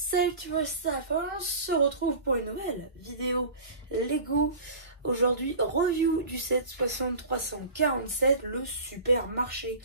Salut tu vois ça, on se retrouve pour une nouvelle vidéo Lego. Aujourd'hui, review du set 6347, le supermarché,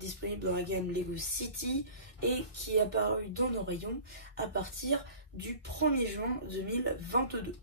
disponible dans la gamme Lego City et qui est apparu dans nos rayons à partir du 1er juin 2022.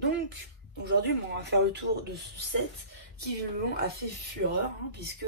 Donc aujourd'hui, on va faire le tour de ce set qui visiblement a fait fureur, puisque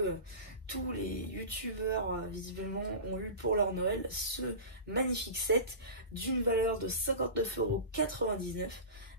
tous les youtubeurs visiblement ont eu pour leur Noël ce magnifique set d'une valeur de 59,99 €,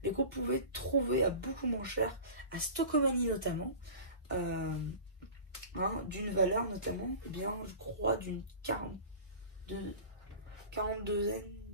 mais qu'on pouvait trouver à beaucoup moins cher à Stockomanie notamment, d'une valeur notamment, eh bien, je crois d'une 42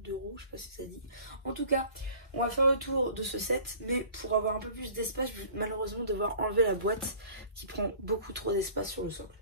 d'euros, je sais pas si ça dit. En tout cas, on va faire le tour de ce set, mais pour avoir un peu plus d'espace, je vais malheureusement devoir enlever la boîte qui prend beaucoup trop d'espace sur le socle.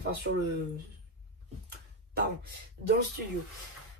Enfin, sur le... Pardon, dans le studio.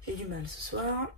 J'ai du mal ce soir.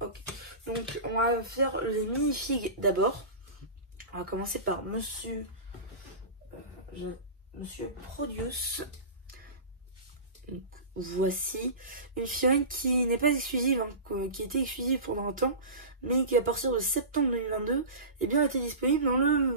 Ok, donc on va faire les minifigs d'abord. On va commencer par Monsieur Produce. Donc, voici une figurine qui n'est pas exclusive, qui était exclusive pendant un temps, mais qui à partir de septembre 2022 eh bien, était disponible dans le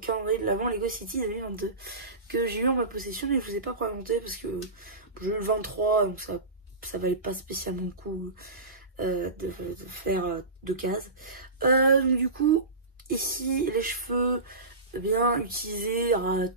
calendrier de l'avant Lego City 2022, que j'ai eu en ma possession, mais je vous ai pas présenté parce que j'ai eu le 23, donc ça valait pas spécialement le coup de faire deux cases. Du coup, ici les cheveux bien utilisés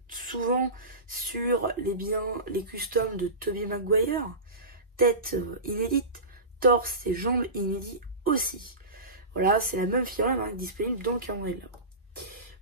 souvent sur les customs de Tobey Maguire, tête inédite, torse et jambes inédits aussi. Voilà, c'est la même figurine disponible dans le calendrier de l'avant.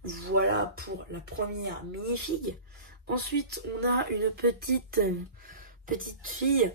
Voilà pour la première minifig. Ensuite, on a une petite fille,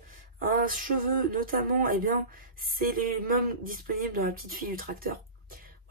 cheveux notamment, eh bien, c'est les mêmes disponibles dans la petite fille du tracteur.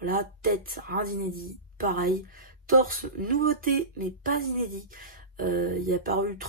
Voilà, tête, rien d'inédit, pareil. Torse, nouveauté, mais pas inédit. Il est apparu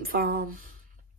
Enfin,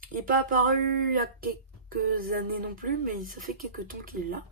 il n'est pas apparu il y a quelques années non plus, mais ça fait quelques temps qu'il est là.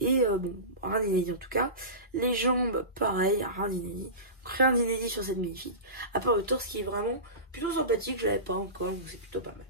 Et bon, rien d'inédit en tout cas. Les jambes, pareil, rien d'inédit. Rien d'inédit sur cette minifig. À part le torse qui est vraiment plutôt sympathique, je l'avais pas encore, donc c'est plutôt pas mal.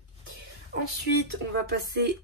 Ensuite, on va passer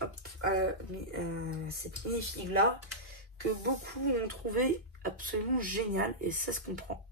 à cette minifig là, que beaucoup ont trouvé absolument géniale, et ça se comprend.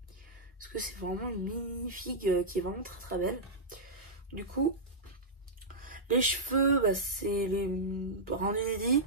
Parce que c'est vraiment une minifig qui est vraiment très très belle. Du coup, les cheveux, c'est les rien inédit.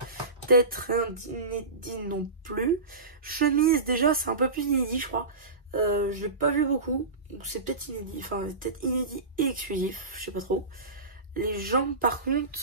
Tête, rien d'inédit non plus. Chemise, déjà, c'est un peu plus inédit, je crois. Je l'ai pas vu beaucoup. Donc c'est peut-être inédit. Enfin, peut-être inédit et exclusif. Je sais pas trop. Les jambes, par contre,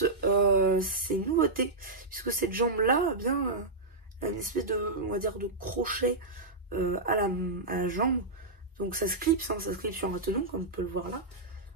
c'est une nouveauté. Puisque cette jambe-là, eh bien, a une espèce de, on va dire, de crochet à la jambe. Donc ça se clipse, ça se clipse sur un tenon, comme on peut le voir là.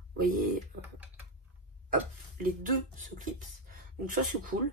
Vous voyez, hop, les deux se clipsent. Donc ça c'est cool.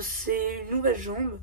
C'est une nouvelle jambe.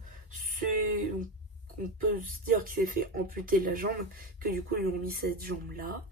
On peut se dire qu'il s'est fait amputer la jambe, que du coup ils lui ont mis cette jambe là.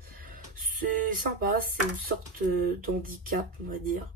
C'est sympa, c'est une sorte d'handicap, on va dire.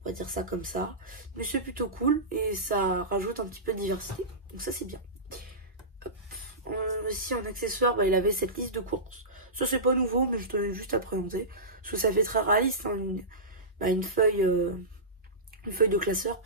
On va dire ça comme ça. Mais c'est plutôt cool et ça rajoute un petit peu de diversité. Donc ça c'est bien. Aussi en accessoire, il avait cette liste de courses. Ça c'est pas nouveau, mais je tenais juste à présenter. Parce que ça fait très réaliste, une feuille de classeur.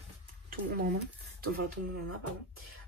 Tout le monde en a. Enfin, tout le monde en a, pardon.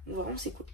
Donc vraiment, c'est cool.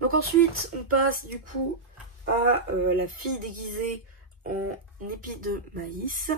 Donc ensuite, on passe du coup à la fille déguisée en épi de maïs.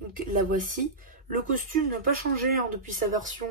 Donc la voici. Le costume n'a pas changé depuis sa version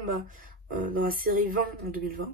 dans la série 20 en 2020.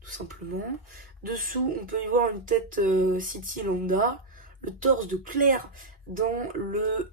Tout simplement. Dessous, on peut y voir une tête City lambda. Le torse de Claire dans le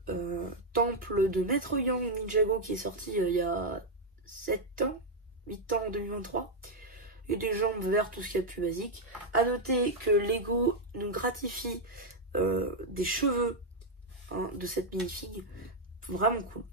temple de Maître Yang Ninjago qui est sorti il y a 7 ans, 8 ans en 2023. Et des jambes vertes, tout ce qu'il y a de plus basique. A noter que Lego nous gratifie des cheveux de cette minifig. Vraiment cool.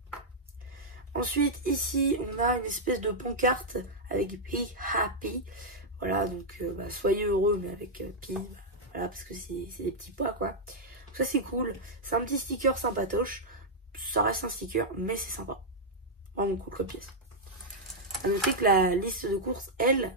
Ensuite, ici, on a une espèce de pancarte avec Be Happy. Voilà, donc soyez heureux, mais avec Pi. Voilà, parce que c'est des petits pois, quoi. Ça, c'est cool. C'est un petit sticker sympatoche. Ça reste un sticker, mais c'est sympa. Vraiment cool comme pièce. A noter que la liste de courses, elle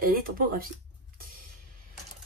est en typographie.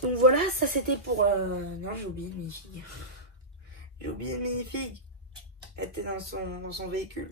Donc voilà, ça c'était pour... Non, j'ai oublié une minifig. J'ai oublié une minifig. Elle était dans son véhicule.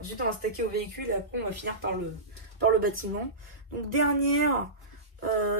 Ensuite, on va stacker au véhicule et après, on va finir par le bâtiment. Donc, dernière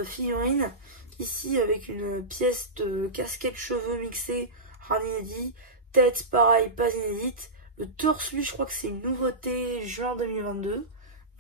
figurine. Ici, avec une pièce de casquette cheveux mixée, rien inédit. Tête, pareil, pas inédite. Le torse, lui, je crois que c'est une nouveauté juin 2022.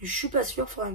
Mais je suis pas sûre, faudra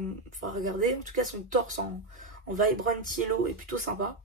regarder. En tout cas, son torse en Vibrant Yellow est plutôt sympa.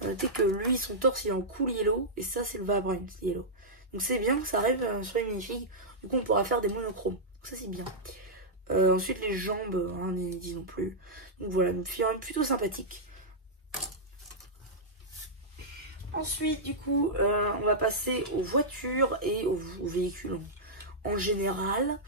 À noter que lui, son torse, il est en Cool Yellow. Et ça, c'est le Vibrant Yellow. Donc c'est bien que ça arrive sur les minifigs. Du coup, on pourra faire des monochromes. Donc ça, c'est bien. Ensuite, les jambes, rien inédit non plus. Donc voilà, une figurine plutôt sympathique. Ensuite, du coup, on va passer aux voitures et aux véhicules en général.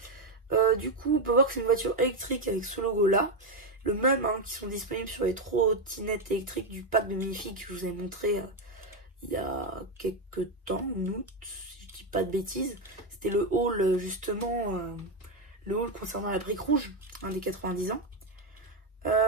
Du coup, on peut voir que c'est une voiture électrique avec ce logo-là. Le même, qui sont disponibles sur les trottinettes électriques du pack de minifigs que je vous ai montré il y a quelques temps, en août, si je dis pas de bêtises. C'était le haul, justement, le haul concernant la brique rouge, des 90 ans.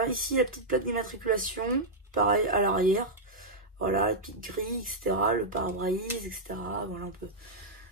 Ici, la petite plaque d'immatriculation, pareil à l'arrière. Voilà, la petite grille, etc. Le pare-brise, etc. Voilà un peu.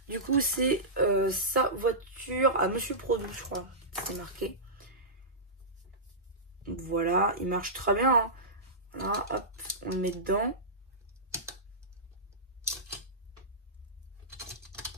Du coup, c'est sa voiture à Monsieur Produit, je crois. C'est marqué. Voilà, il marche très bien. Voilà, hop, on le met dedans.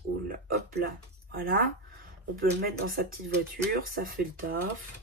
Oula, hop là. Voilà. On peut le mettre dans sa petite voiture. Ça fait le taf.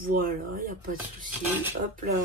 Voilà, il n'y a pas de souci. Hop là.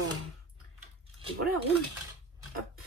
Et voilà, roule. Hop.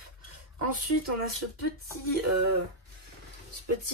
Ensuite, on a ce petit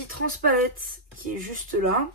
transpalette qui est juste là.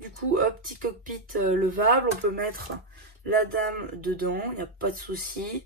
Du coup, hop, petit cockpit levable. On peut mettre la dame dedans. Il n'y a pas de souci.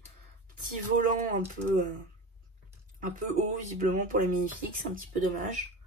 Petit volant un peu haut, visiblement, pour les minifigs. C'est un petit peu dommage.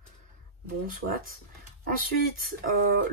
Bon, soit. Ensuite, là,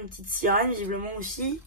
une petite sirène, visiblement aussi.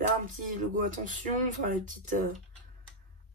Là, un petit logo attention. Enfin, les petites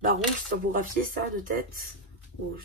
barres rouges typographiées, ça, de tête. Oh,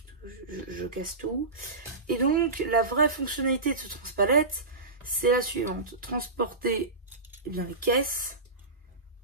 je casse tout. Et donc, la vraie fonctionnalité de ce transpalette, c'est la suivante. Transporter les caisses.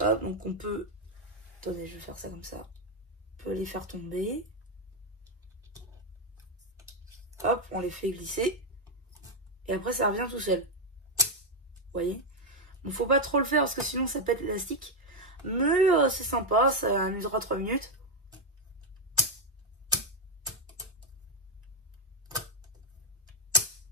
Hop, donc on peut... Attendez, je vais faire ça comme ça. On peut les faire tomber. Hop, on les fait glisser. Et après, ça revient tout seul. Vous voyez? Il ne faut pas trop le faire parce que sinon, ça pète l'élastique. Mais c'est sympa, ça amusera 3 minutes.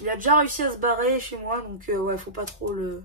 Il a déjà réussi à se barrer chez moi, donc ouais, faut pas trop le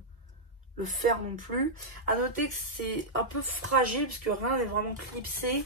faire non plus. À noter que c'est un peu fragile parce que rien n'est vraiment clipsé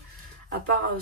à part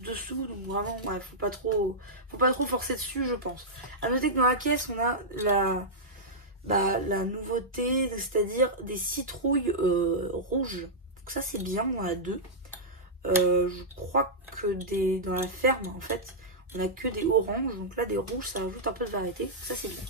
dessous, donc vraiment, ouais, faut pas trop forcer dessus, je pense. À noter que dans la caisse, on a la nouveauté, c'est-à-dire des citrouilles rouges. Donc ça, c'est bien, on en a 2. Je crois que dans la ferme, en fait, on n'a que des oranges. Donc là, des rouges, ça ajoute un peu de variété. Ça, c'est bien.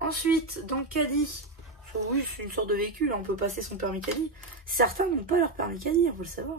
Ensuite, dans le caddie, oui, c'est une sorte de véhicule. On peut passer son permis caddie. Certains n'ont pas leur permis caddie, on peut le savoir.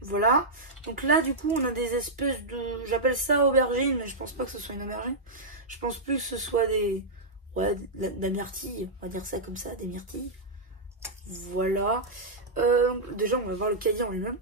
Voilà. Donc là, du coup, on a des espèces de... J'appelle ça aubergine, mais je pense pas que ce soit une aubergine. Je pense plus que ce soit des... Ouais, de la myrtille. On va dire ça comme ça, des myrtilles. Voilà. Déjà, on va voir le caddie en lui-même.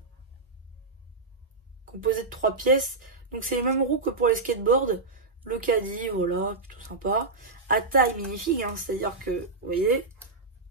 Composé de 3 pièces. Donc, c'est les mêmes roues que pour les skateboards. Le caddie, voilà, plutôt sympa. À taille minifig, c'est-à-dire que, vous voyez,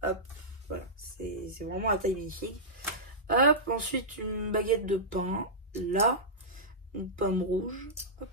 hop, voilà, c'est vraiment à taille minifig. Hop, ensuite, une baguette de pain, là, une pomme rouge, hop,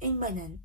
et une banane.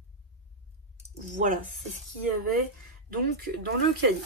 Voilà, c'est ce qu'il y avait donc dans le caddie.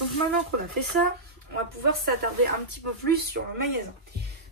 Donc, maintenant qu'on a fait ça, on va pouvoir s'attarder un petit peu plus sur le magasin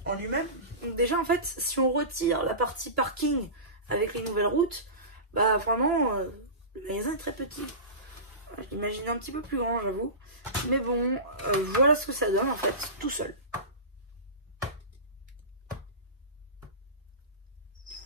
en lui-même. Donc déjà, en fait, si on retire la partie parking avec les nouvelles routes, bah vraiment, le magasin est très petit. J'imaginais un petit peu plus grand, j'avoue. Mais bon, voilà ce que ça donne, en fait, tout seul.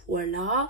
Voilà.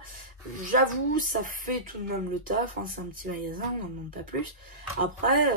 J'avoue, ça fait tout de même le taf. C'est un petit magasin, on n'en demande pas plus. Après,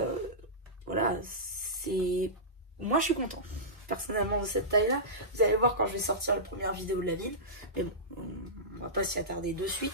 voilà, c'est... Moi, je suis contente, personnellement, de cette taille-là. Vous allez voir quand je vais sortir la première vidéo de la ville. Mais bon, on va pas s'y attarder de suite.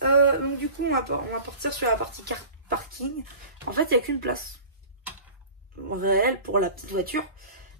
Donc du coup, on va partir sur la partie parking. En fait, il n'y a qu'une place réelle pour la petite voiture.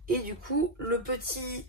Et du coup, le petit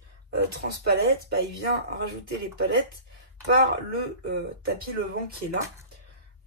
transpalette, il vient rajouter les palettes par le tapis levant qui est là.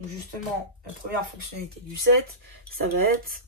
Donc justement, la première fonctionnalité du set, ça va être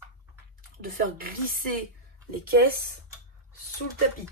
de faire glisser les caisses sous le tapis.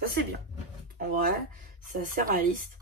Ça c'est bien. En vrai, c'est assez réaliste.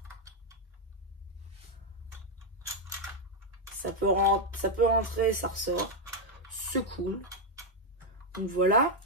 Ça peut rentrer, ça ressort. C'est cool. Donc voilà.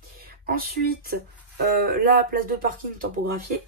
Ensuite, la place de parking tampographiée.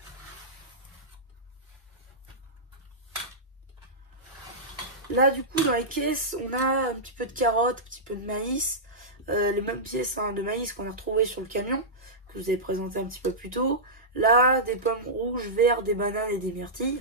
Là, du coup, dans les caisses, on a un petit peu de carottes, un petit peu de maïs. Les mêmes pièces de maïs qu'on a retrouvées sur le camion, que je vous ai présenté un petit peu plus tôt. Là, des pommes rouges, vertes, des bananes et des myrtilles.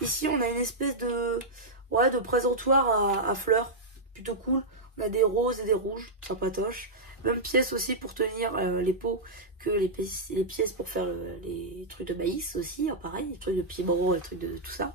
Ici, on a une espèce de, de présentoir à fleurs. Plutôt cool. On a des roses et des rouges, sympatoche. Même pièce aussi pour tenir les pots que les pièces pour faire les trucs de maïs aussi. Hein, pareil, les trucs de piment, les trucs de tout ça.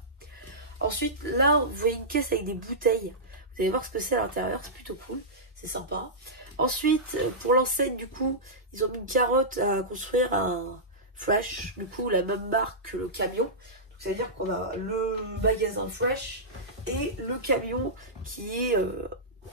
Ensuite, là, vous voyez une caisse avec des bouteilles. Vous allez voir ce que c'est à l'intérieur, c'est plutôt cool, c'est sympa. Ensuite, pour l'enseigne, du coup, ils ont mis une carotte à construire un Fresh, du coup, la même marque que le camion. Donc, ça veut dire qu'on a le magasin Fresh et le camion qui est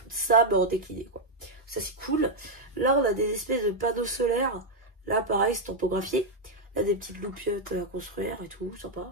ça, mais en décliné, quoi. Ça, c'est cool. Là, on a des espèces de panneaux solaires. Là, pareil, c'est tampographié. Là, des petites loupiottes à construire et tout, sympa.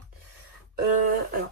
Alors.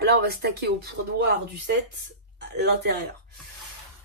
Là, on va stacker au point noir du set l'intérieur.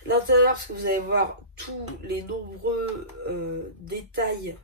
L'intérieur, parce que vous allez voir tous les nombreux détails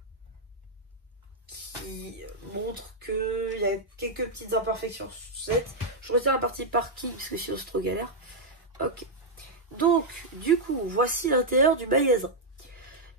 qui montrent qu'il y a quelques petites imperfections sur ce set. Je retiens la partie parking, parce que sinon c'est trop galère. Ok. Donc, du coup, voici l'intérieur du magasin.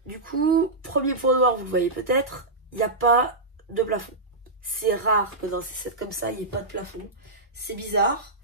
Du coup, premier point noir, vous le voyez peut-être, il n'y a pas de plafond. C'est rare que dans ces sets comme ça, il n'y ait pas de plafond. C'est bizarre.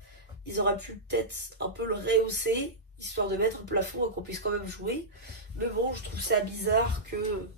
Ils auraient pu peut-être un peu le rehausser, histoire de mettre un plafond et qu'on puisse quand même jouer. Mais bon, je trouve ça bizarre qu'il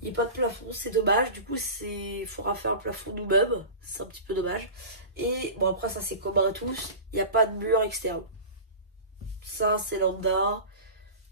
n'y ait pas de plafond. C'est dommage. Du coup, il faudra faire un plafond nous-mêmes. C'est un petit peu dommage. Et bon, après, ça c'est commun à tous. Il n'y a pas de mur externe. Ça, c'est lambda.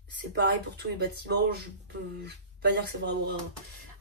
C'est pareil pour tous les bâtiments. Je peux pas dire que c'est vraiment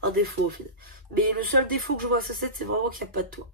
un défaut au final. Mais le seul défaut que je vois à ce set, c'est vraiment qu'il n'y a pas de toit.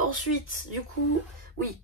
Ensuite, du coup, oui,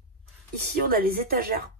ici on a les étagères.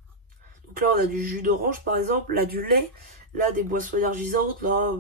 Donc là on a du jus d'orange par exemple, là du lait, là des boissons énergisantes, là,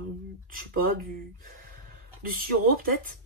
je sais pas, du sirop peut-être.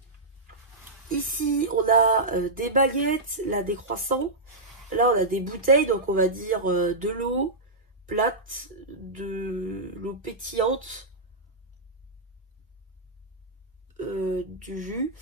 Ici on a des baguettes, là des croissants, là on a des bouteilles, donc on va dire de l'eau plate, de l'eau pétillante, du jus,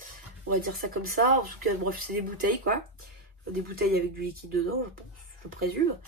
on va dire ça comme ça. En tout cas, bref, c'est des bouteilles quoi, des bouteilles avec du liquide dedans, je pense, je présume.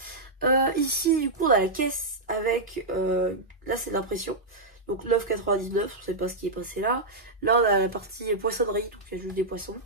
Ici, du coup, on a la caisse avec là c'est l'impression, donc 9,99, on sait pas ce qui est passé là. Là, on a la partie poissonnerie, donc il y a juste des poissons.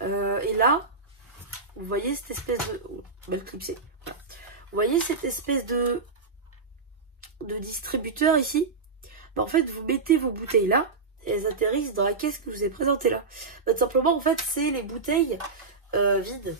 Et là, vous voyez cette espèce de belle clipsée. Voilà. Vous voyez cette espèce de distributeur ici. Bah, en fait, vous mettez vos bouteilles là. Et elles atterrissent dans la caisse que je vous ai présentée là. Tout simplement, en fait, c'est les bouteilles vides.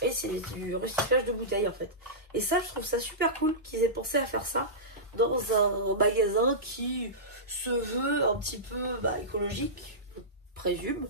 Et c'est du recyclage de bouteilles, en fait. Et ça, je trouve ça super cool qu'ils aient pensé à faire ça dans un magasin qui se veut un petit peu écologique, je présume.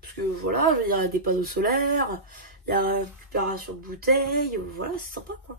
Parce que voilà, je veux dire, il y a des panneaux solaires, il y a la récupération de bouteilles, voilà, c'est sympa, quoi.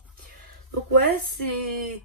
Donc ouais, c'est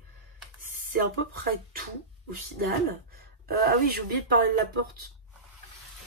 à peu près tout, au final. Ah oui, j'ai oublié de parler de la porte.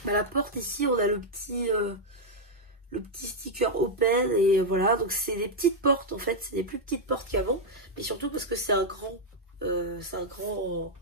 La porte ici, on a le petit sticker open et voilà. Donc c'est des petites portes en fait, c'est des plus petites portes qu'avant, mais surtout parce que c'est un grand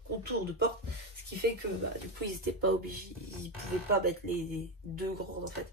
contour de porte, ce qui fait que du coup ils n'étaient pas obligés, ils pouvaient pas mettre les deux grandes en fait.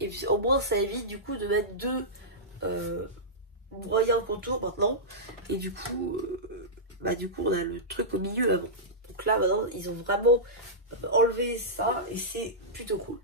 Et puis au moins ça évite du coup de mettre deux moyens contours maintenant. Et du coup, on a le truc au milieu avant. Donc là, maintenant, ils ont vraiment enlevé ça et c'est plutôt cool.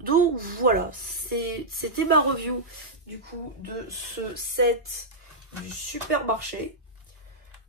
Donc voilà, c'était ma review du coup de ce set du supermarché.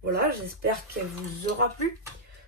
Voilà, j'espère qu'elle vous aura plu.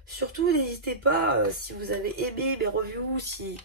Surtout, n'hésitez pas, si vous avez aimé mes reviews, si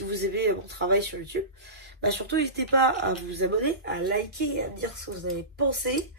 vous aimez mon travail sur YouTube, surtout n'hésitez pas à vous abonner, à liker et à me dire ce que vous avez pensé.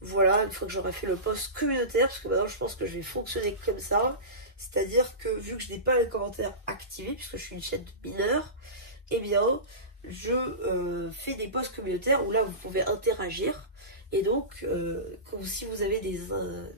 Voilà, une fois que j'aurai fait le post communautaire, parce que maintenant je pense que je vais fonctionner comme ça. C'est-à-dire que vu que je n'ai pas les commentaires activés, puisque je suis une chaîne de mineurs, eh bien, je fais des posts communautaires où là vous pouvez interagir. Et donc, si vous avez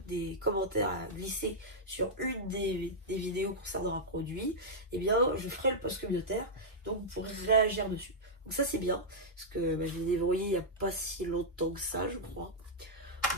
des commentaires à glisser sur une des vidéos concernant un produit, eh bien, je ferai le post communautaire. Donc, vous pourrez réagir dessus. Donc ça, c'est bien. Parce que je l'ai déverrouillé il n'y a pas si longtemps que ça, je crois.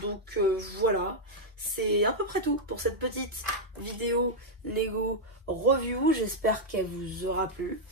Donc, voilà. C'est à peu près tout pour cette petite vidéo Lego review. J'espère qu'elle vous aura plu.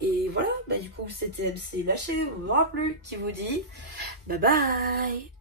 Et voilà, du coup, c'était MC Lâché, vous m'aura plu, qui vous dit bye bye.